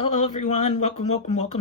Hello, everyone. Welcome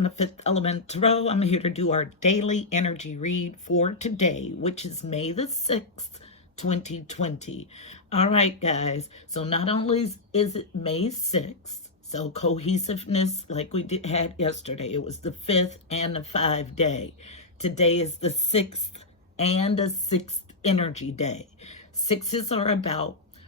to Fifth Element Tarot. I'm here to do our daily energy read for today, which is May the 6th, 2020. All right, guys. So not only is it May 6th, so cohesiveness like had yesterday. It was the 5th and the 5 day. Today is the 6th and the 6th energy day. Sixes are about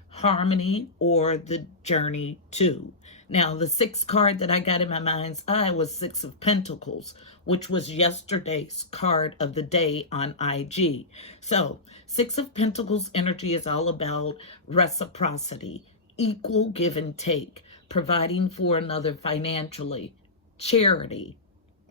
harmony or the journey to. Now, the sixth card that I got in my mind's eye was Six of Pentacles, which was yesterday's card of the day on IG. So, Six of Pentacles energy is all about reciprocity, equal give and take, providing for another financially, charity,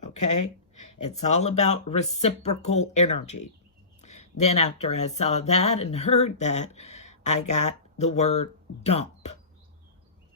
okay? It's all about reciprocal energy. Then after I saw that and heard that, I got the word dump,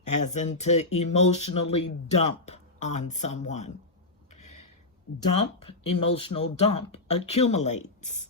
as in to emotionally dump on someone. Dump, emotional dump, accumulates.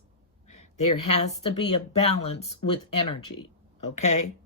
There has to be a balance with energy, okay?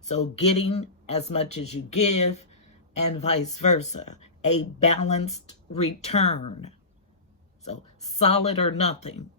So getting as much as you give and vice versa. A balanced return. So solid or nothing.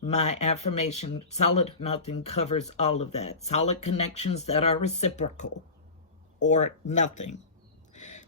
My affirmation, solid or nothing, covers all of that. Solid connections that are reciprocal or nothing.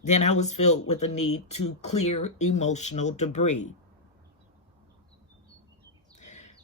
Then I was filled with a need to clear emotional debris.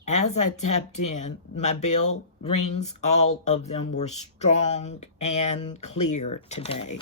As I tapped in, my bell rings, all of them were strong and clear today.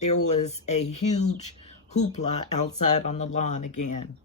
There was a huge hoopla outside on the lawn again,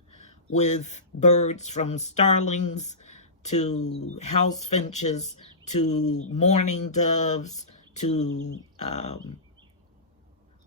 with birds from starlings to house finches to mourning doves to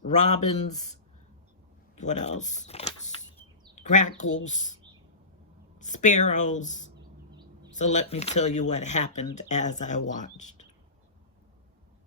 robins, what else? Grackles, sparrows. So let me tell you what happened as I watched.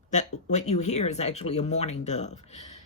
That what you hear is actually a mourning dove.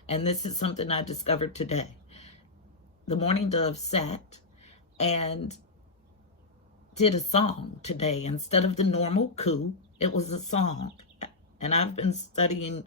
And this is something I discovered today. The mourning dove sat and did a song today. Instead of the normal coo, it was a song. And I've been studying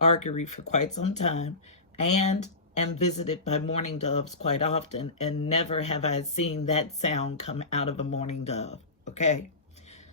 augury for quite some time and am visited by mourning doves quite often, and never have I seen that sound come out of a mourning dove. Okay?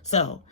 So,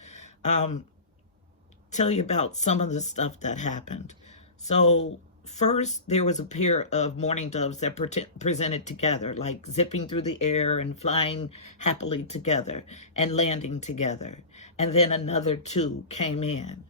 tell you about some of the stuff that happened. So, first, there was a pair of mourning doves that presented together, like zipping through the air and flying happily together and landing together. And then another two came in.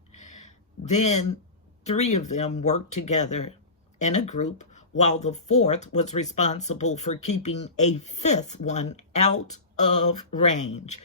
Then three of them worked together in a group, while the fourth was responsible for keeping a fifth one out of range.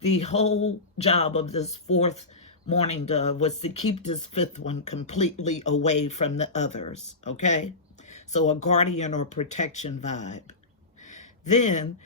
The whole job of this fourth mourning dove was to keep this fifth one completely away from the others, okay? So a guardian or protection vibe. Then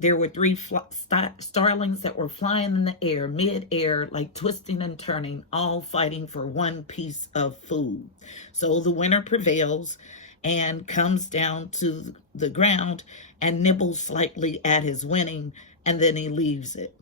there were three starlings that were flying in the air, mid-air, like twisting and turning, all fighting for one piece of food. So the winner prevails and comes down to the ground and nibbles slightly at his winning, and then he leaves it.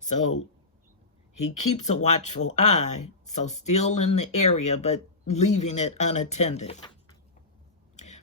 So he keeps a watchful eye, so still in the area, but leaving it unattended.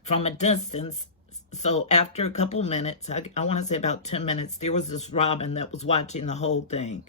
From a distance, so after a couple minutes, I want to say about 10 minutes, there was this robin that was watching the whole thing.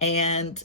And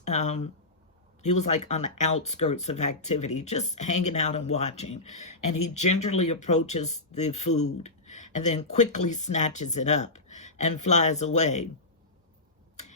he was like on the outskirts of activity, just hanging out and watching. And he gingerly approaches the food and then quickly snatches it up and flies away.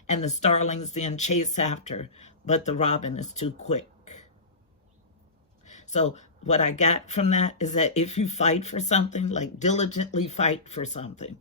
And the starlings then chase after, but the robin is too quick. So what I got from that is that if you fight for something, like diligently fight for something,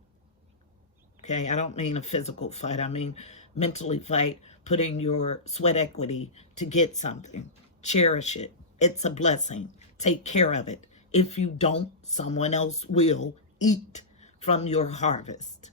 okay, I don't mean a physical fight, I mean mentally fight, put in your sweat equity to get something, cherish it. It's a blessing. Take care of it. If you don't, someone else will eat from your harvest.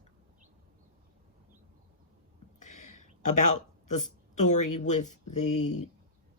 About the story with the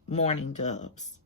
mourning doves,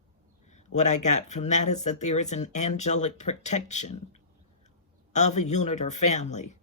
what I got from that is that there is an angelic protection of a unit or family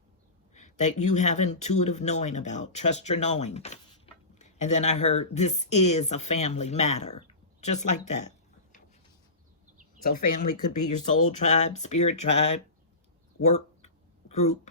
that you have intuitive knowing about. Trust your knowing. And then I heard, this is a family matter. Just like that. So family could be your soul tribe, spirit tribe, work group.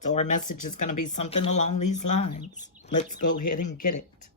So our message is going to be something along these lines. Let's go ahead and get it.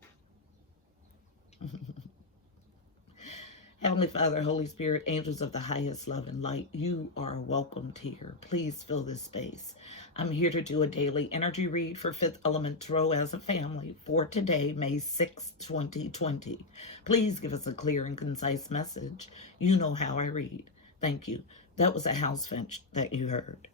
Heavenly Father, Holy Spirit, angels of the highest love and light, you are welcomed here. Please fill this space. I'm here to do a daily energy read for Fifth Element Tarot as a family for today, May 6, 2020. Please give us a clear and concise message. You know how I read. Thank you. That was a house finch that you heard.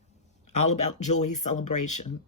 All about joy, celebration.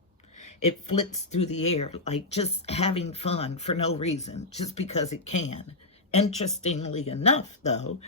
It flits through the air like just having fun for no reason, just because it can. Interestingly enough, though,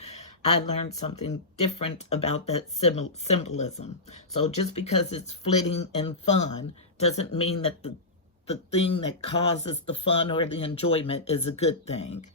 I learned something different about that symbolism. So just because it's flitting and fun doesn't mean that the thing that causes the fun or the enjoyment is a good thing.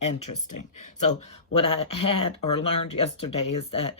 Interesting. So what I had or learned yesterday is that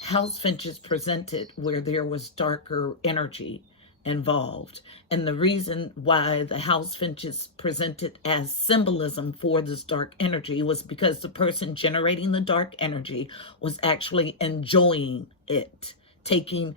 house finches presented where there was darker energy involved. And the reason why the house finches presented as symbolism for this dark energy was because the person generating the dark energy was actually enjoying it, taking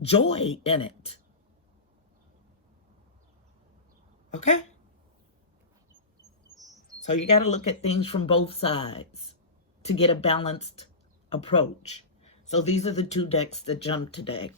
joy in it. Okay? So you got to look at things from both sides to get a balanced approach. So these are the two decks that jumped today.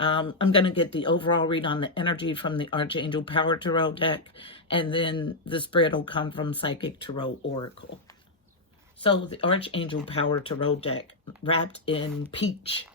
I'm going to get the overall read on the energy from the Archangel Power Tarot deck, and then the spread will come from Psychic Tarot Oracle. So the Archangel Power Tarot deck, wrapped in peach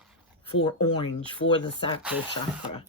for orange for the sacral chakra,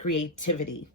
creativity,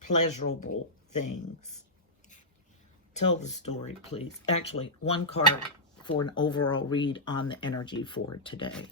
pleasurable things. Tell the story, please. Actually, one card for an overall read on the energy for today.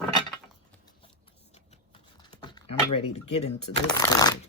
I'm ready to get into this story.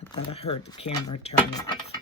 I thought I heard the camera turn off.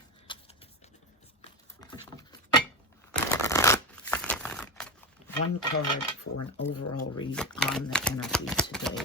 One card for an overall read on the energy today.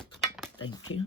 Thank you.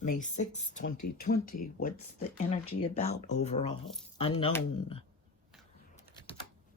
May 6, 2020. What's the energy about overall? Unknown.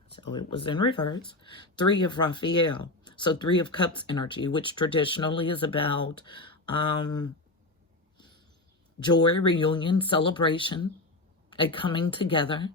So it was in reverse. 3 of Raphael. So 3 of Cups energy, which traditionally is about joy, reunion, celebration, a coming together.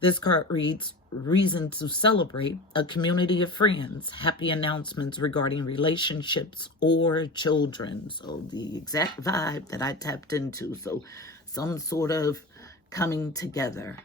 This card reads, reason to celebrate, a community of friends, happy announcements regarding relationships or children. So the exact vibe that I tapped into. So some sort of coming together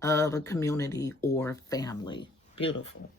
of a community or family. Beautiful.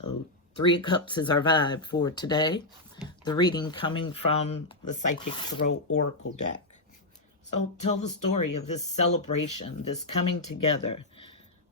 So 3 of Cups is our vibe for today. The reading coming from the Psychic Tarot Oracle deck. So tell the story of this celebration, this coming together,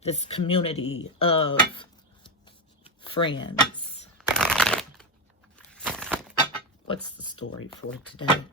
this community of friends. What's the story for today?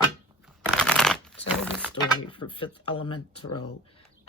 Tell the story for Fifth Element Tarot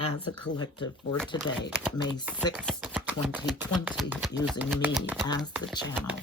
as a collective for today, May 6, 2020, using me as the channel.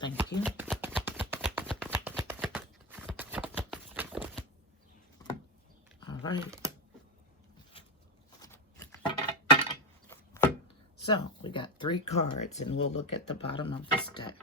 Thank you. All right. So we got 3 cards, and we'll look at the bottom of this deck.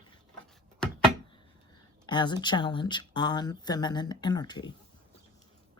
As a challenge on feminine energy.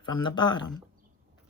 From the bottom,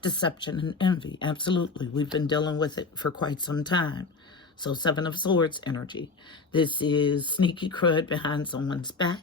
deception and envy. Absolutely. We've been dealing with it for quite some time. So 7 of Swords energy. This is sneaky crud behind someone's back,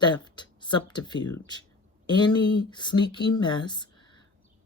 theft, subterfuge. Any sneaky mess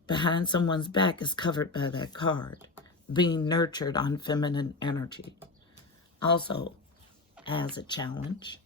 behind someone's back is covered by that card. Being nurtured on feminine energy. Also, as a challenge,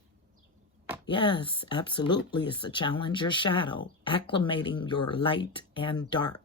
yes, absolutely, it's a challenge. Your shadow, acclimating your light and dark.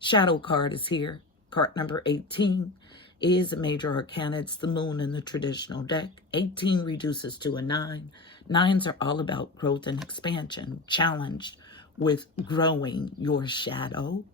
Shadow card is here. Card number 18 is a major arcana. It's the moon in the traditional deck. 18 reduces to a 9. 9s are all about growth and expansion. Challenged with growing your shadow.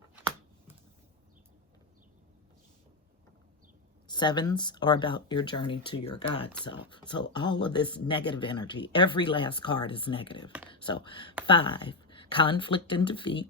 Sevens are about your journey to your God self. So all of this negative energy, every last card is negative. So 5, conflict and defeat.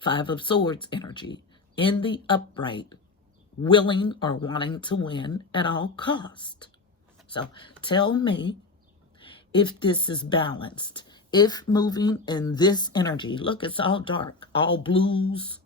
5 of Swords energy, in the upright, willing or wanting to win at all cost. So tell me if this is balanced. If moving in this energy, look, it's all dark, all blues,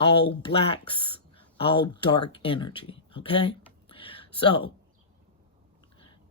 all blacks, all dark energy, okay? So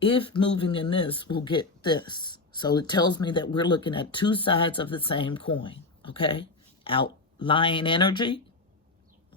if moving in this, we'll get this. So it tells me that we're looking at two sides of the same coin, okay? Outlying energy,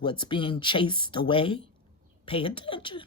what's being chased away, pay attention,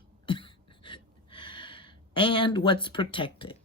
and what's protected.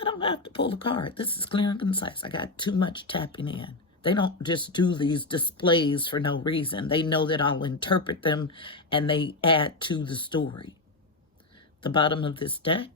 I don't have to pull a card. This is clear and concise. I got too much tapping in. They don't just do these displays for no reason. They know that I'll interpret them and they add to the story. The bottom of this deck,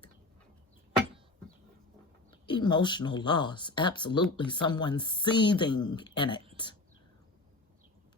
emotional loss. Absolutely. Someone seething in it.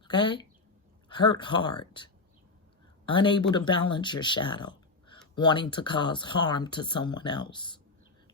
Okay? Hurt heart. Unable to balance your shadow. Wanting to cause harm to someone else.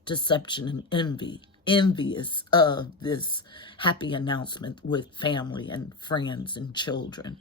Deception and envy. Envious of this happy announcement with family and friends and children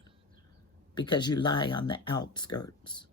because you lie on the outskirts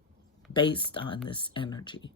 based on this energy.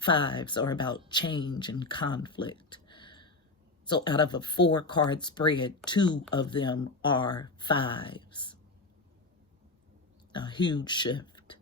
5s are about change and conflict. So out of a 4-card spread, 2 of them are 5s. A huge shift.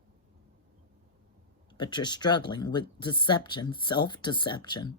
But you're struggling with deception, self-deception,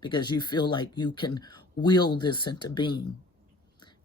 because you feel like you can will this into being,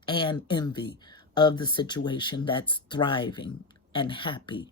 and envy of the situation that's thriving and happy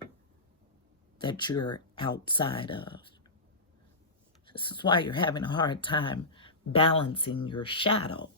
that you're outside of. This is why you're having a hard time balancing your shadow.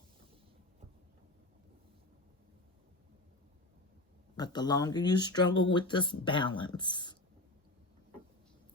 But the longer you struggle with this balance,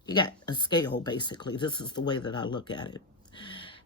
you got a scale, basically. This is the way that I look at it.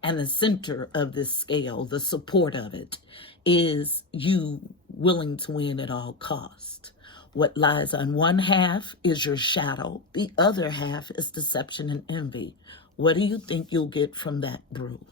And the center of this scale, the support of it, is you willing to win at all cost. What lies on one half is your shadow. The other half is deception and envy. What do you think you'll get from that brew?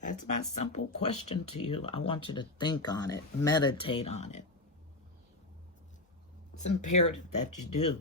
That's my simple question to you. I want you to think on it, meditate on it. It's imperative that you do.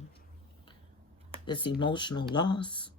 This emotional loss,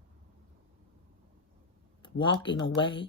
walking away,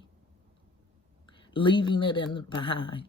leaving it behind,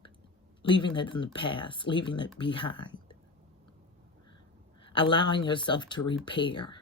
leaving it in the past, leaving it behind, allowing yourself to repair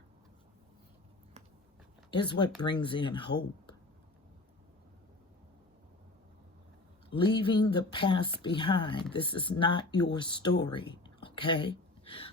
is what brings in hope. Leaving the past behind. This is not your story, okay?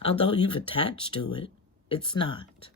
Although you've attached to it, it's not.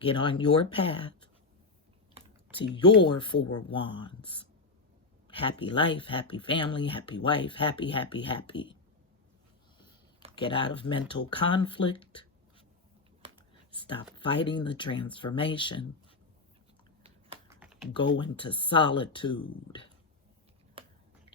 Get on your path to your 4 wands. Happy life, happy family, happy wife, happy, happy, happy. Get out of mental conflict. Stop fighting the transformation. Go into solitude.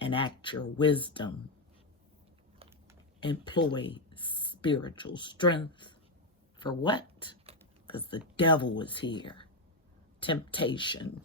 Enact your wisdom. Employ spiritual strength. For what? Because the devil is here. Temptation.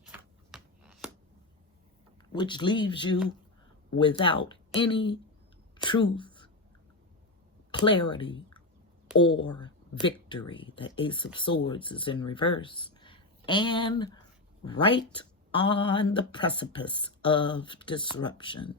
Which leaves you without any truth, clarity, or victory. The Ace of Swords is in reverse. And right on the precipice of disruption.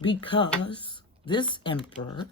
Because this emperor,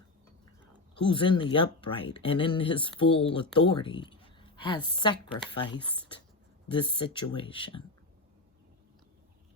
who's in the upright and in his full authority, has sacrificed this situation.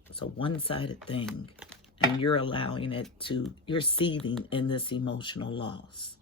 It's a one-sided thing, and you're allowing it to, you're seething in this emotional loss.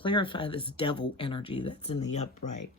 Clarify this devil energy that's in the upright.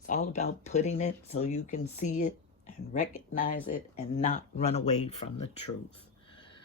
It's all about putting it so you can see it and recognize it and not run away from the truth.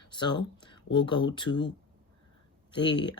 So we'll go to the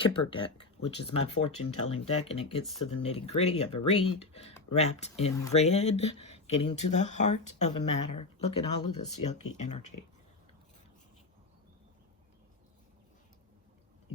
Kipper deck, which is my fortune telling deck, and it gets to the nitty gritty of a read, wrapped in red, getting to the heart of a matter. Look at all of this yucky energy.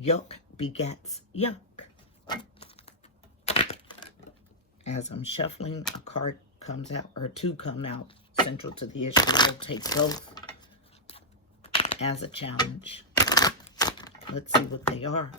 Yuck begets yuck. As I'm shuffling, a card comes out, or two come out, central to the issue. I'll take both as a challenge. Let's see what they are.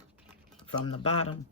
From the bottom,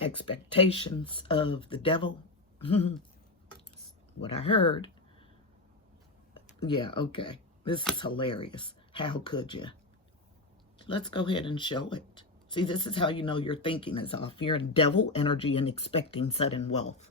expectations of the devil. What I heard. Yeah, okay. This is hilarious. How could you? Let's go ahead and show it. See, this is how you know your thinking is off. You're in devil energy and expecting sudden wealth.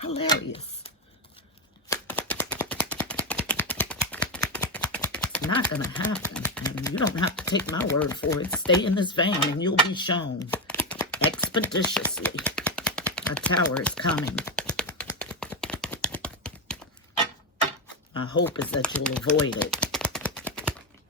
Hilarious. It's not going to happen. And you don't have to take my word for it. Stay in this vein and you'll be shown expeditiously. A tower is coming. My hope is that you'll avoid it.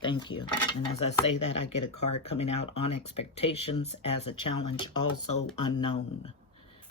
Thank you. And as I say that, I get a card coming out on expectations as a challenge, also unknown.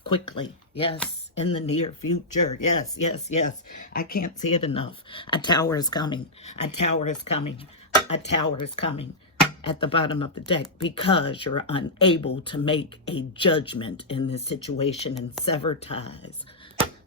Quickly. Yes. In the near future. Yes, yes, yes. I can't say it enough. A tower is coming. A tower is coming. A tower is coming at the bottom of the deck because you're unable to make a judgment in this situation and sever ties.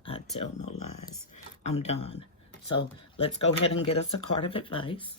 I tell no lies. I'm done. So let's go ahead and get us a card of advice.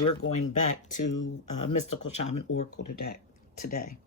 We're going back to Mystical Shaman Oracle today.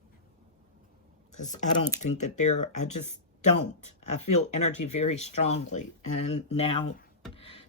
Because I don't think that I just don't. I feel energy very strongly. And now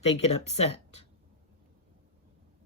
they get upset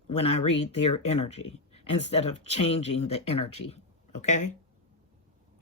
when I read their energy instead of changing the energy. Okay?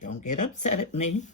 Don't get upset at me.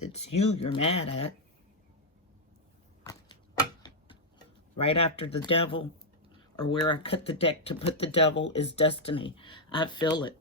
It's you you're mad at. Right after the devil, or where I cut the deck to put the devil, is destiny. I feel it.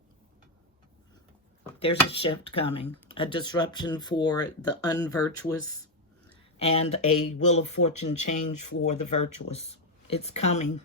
There's a shift coming, a disruption for the unvirtuous, and a wheel of fortune change for the virtuous. It's coming.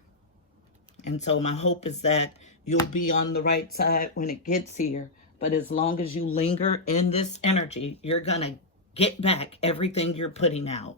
And so my hope is that you'll be on the right side when it gets here. But as long as you linger in this energy, you're going to get back everything you're putting out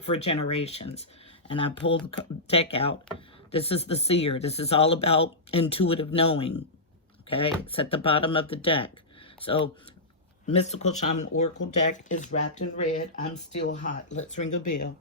for generations. And I pulled the deck out. This is the seer. This is all about intuitive knowing. Okay? It's at the bottom of the deck. So, Mystical Shaman Oracle deck is wrapped in red. I'm still hot. Let's ring a bell.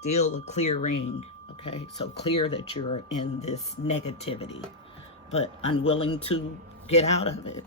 Still a clear ring. Okay? So clear that you're in this negativity, but unwilling to get out of it.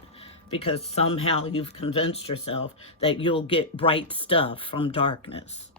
Because somehow you've convinced yourself that you'll get bright stuff from darkness.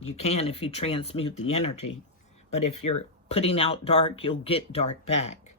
You can if you transmute the energy. But if you're putting out dark, you'll get dark back.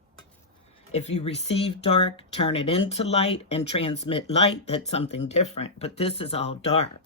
If you receive dark, turn it into light and transmit light, that's something different. But this is all dark.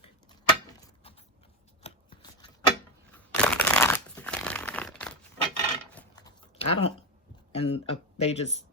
They just...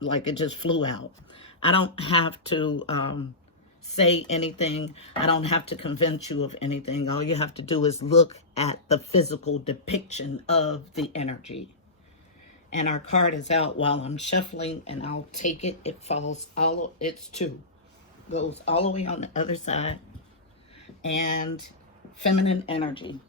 like it just flew out. I don't have to say anything. I don't have to convince you of anything. All you have to do is look at the physical depiction of the energy. And our card is out while I'm shuffling, and I'll take it. It falls it's two. Goes all the way on the other side. And feminine energy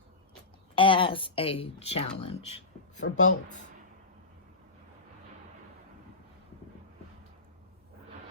as a challenge for both.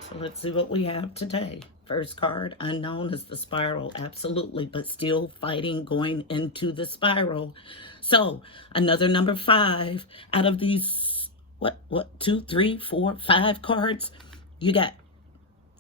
So let's see what we have today. First card, unknown, is the spiral. Absolutely, but still fighting, going into the spiral. So another number 5 out of these, what, 2, 3, 4, 5 cards. You got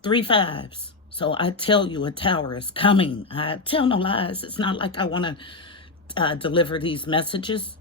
3 5s. So I tell you, a tower is coming. I tell no lies. It's not like I want to deliver these messages.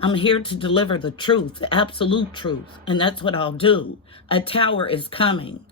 I'm here to deliver the truth, the absolute truth. And that's what I'll do. A tower is coming.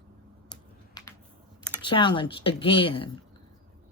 Challenge again.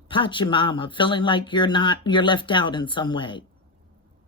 Pachamama, feeling like you're left out in some way.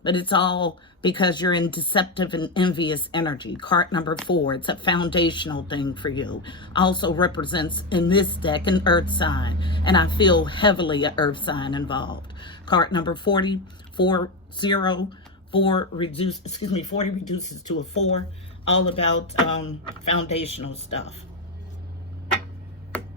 But it's all because you're in deceptive and envious energy. Card number 4, it's a foundational thing for you. Also represents in this deck an earth sign. And I feel heavily an earth sign involved. Card number 40, 40 reduces to a 4. All about foundational stuff.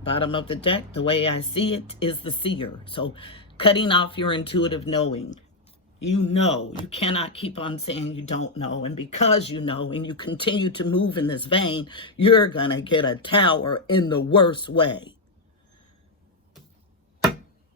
Bottom of the deck, the way I see it, is the seer. So cutting off your intuitive knowing. You know, you cannot keep on saying you don't know. And because you know and you continue to move in this vein, you're going to get a tower in the worst way.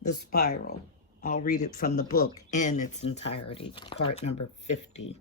The spiral. I'll read it from the book in its entirety. Card number 50.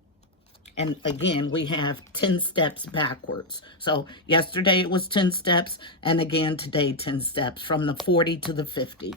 And again, we have 10 steps backwards. So yesterday it was 10 steps. And again, today 10 steps from the 40 to the 50.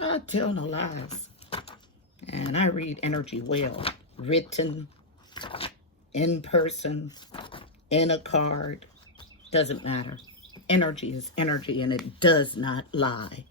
I tell no lies. And I read energy well. Written, in person, in a card. Doesn't matter. Energy is energy and it does not lie.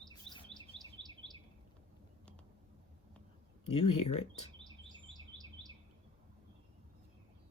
You hear it.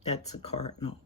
That's a cardinal.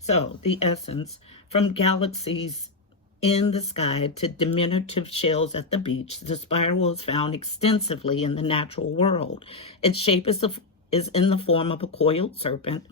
So, the essence, from galaxies in the sky to diminutive shells at the beach, the spiral is found extensively in the natural world. Its shape is in the form of a coiled serpent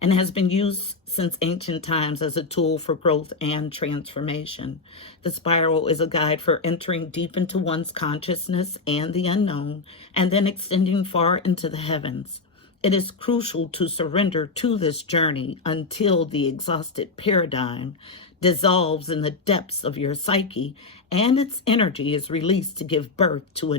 and has been used since ancient times as a tool for growth and transformation. The spiral is a guide for entering deep into one's consciousness and the unknown, and then extending far into the heavens. It is crucial to surrender to this journey until the exhausted paradigm dissolves in the depths of your psyche and its energy is released to give birth to a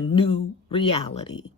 new reality.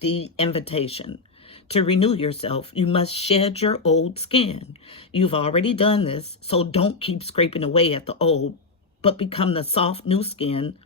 The invitation. To renew yourself, you must shed your old skin. You've already done this, so don't keep scraping away at the old, but become the soft new skin,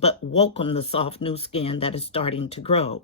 but welcome the soft new skin that is starting to grow.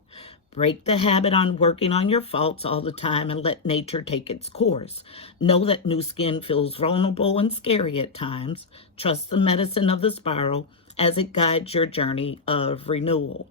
Break the habit on working on your faults all the time and let nature take its course. Know that new skin feels vulnerable and scary at times. Trust the medicine of the spiral as it guides your journey of renewal.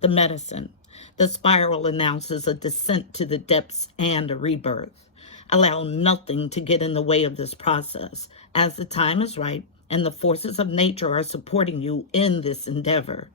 The medicine. The spiral announces a descent to the depths and a rebirth. Allow nothing to get in the way of this process, as the time is right and the forces of nature are supporting you in this endeavor.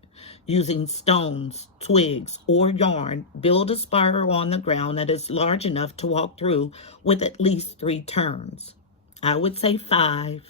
Using stones, twigs, or yarn, build a spiral on the ground that is large enough to walk through with at least 3 turns. I would say 5.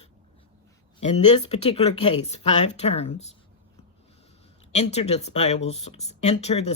In this particular case, 5 turns. Enter the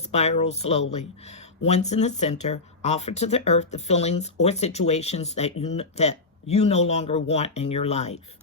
spiral slowly. Once in the center, offer to the earth the feelings or situations that you no longer want in your life.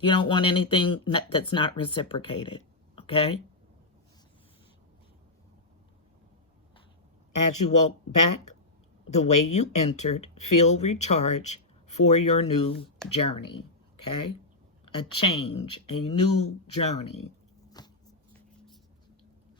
You don't want anything that's not reciprocated. Okay? As you walk back the way you entered, feel recharged for your new journey. Okay? A change, a new journey.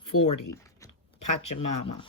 40, Pachamama.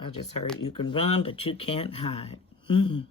I just heard you can run, but you can't hide. Whew.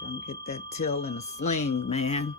Gonna get that tail in a sling, man.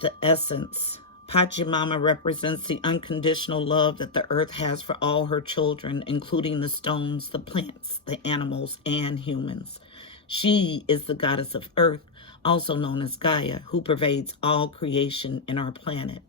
The essence. Pachamama represents the unconditional love that the earth has for all her children, including the stones, the plants, the animals, and humans. She is the goddess of earth, also known as Gaia, who pervades all creation in our planet.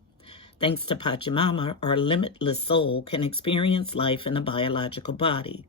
Thanks to Pachamama, our limitless soul can experience life in a biological body.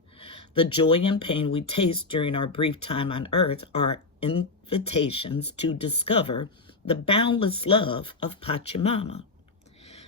The joy and pain we taste during our brief time on earth are invitations to discover the boundless love of Pachamama.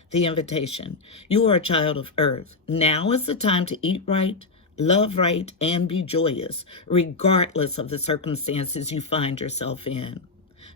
The invitation. You are a child of earth. Now is the time to eat right, love right, and be joyous, regardless of the circumstances you find yourself in.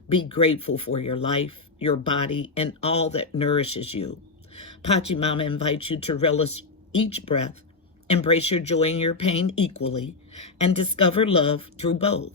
Be grateful for your life, your body, and all that nourishes you. Pachamama invites you to relish each breath, embrace your joy and your pain equally, and discover love through both.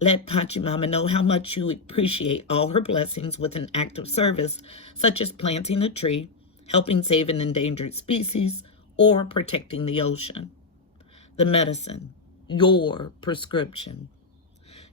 Let Pachamama know how much you appreciate all her blessings with an act of service, such as planting a tree, helping save an endangered species, or protecting the ocean. The medicine, your prescription.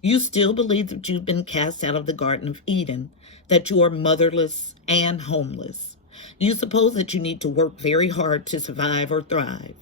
You still believe that you've been cast out of the Garden of Eden, that you are motherless and homeless. You suppose that you need to work very hard to survive or thrive.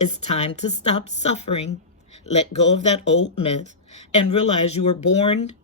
It's time to stop suffering, let go of that old myth, and realize you were given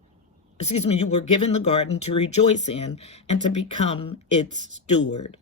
the garden to rejoice in and to become its steward.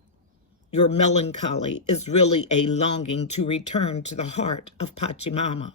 Your melancholy is really a longing to return to the heart of Pachamama.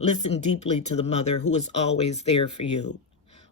Listen deeply to the mother who is always there for you.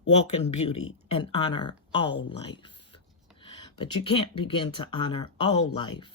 Walk in beauty and honor all life. But you can't begin to honor all life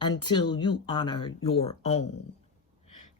until you honor your own.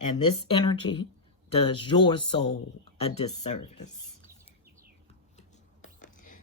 And this energy does your soul a disservice.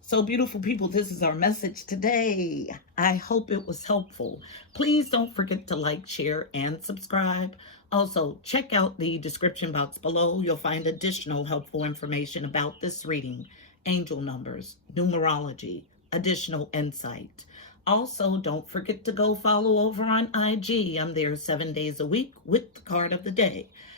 So, beautiful people, this is our message today. I hope it was helpful. Please don't forget to like, share, and subscribe. Also, check out the description box below. You'll find additional helpful information about this reading, angel numbers, numerology, additional insight. Also, don't forget to go follow over on IG. I'm there 7 days a week with the card of the day.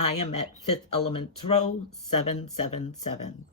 I am at Fifth Element Tarot 777.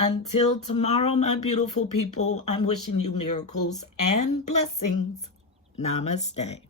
Until tomorrow, my beautiful people, I'm wishing you miracles and blessings. Namaste.